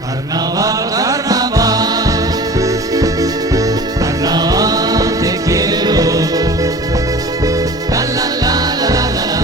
Carnaval, carnaval, carnaval te quiero. La la la la la la la,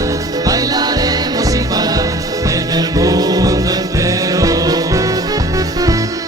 bailaremos sin parar en el mundo entero.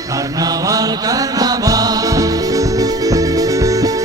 Carnaval, carnaval,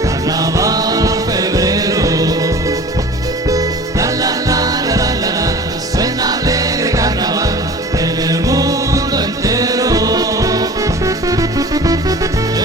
carnaval febrero. La la la la la la, suena alegre carnaval en el mundo entero.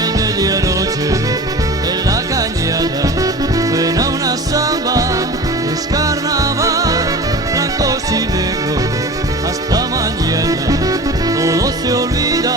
En el día noche, en la cañada, suena una samba, es carnaval, blancos y negros, hasta mañana, todo se olvida,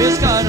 es carnaval.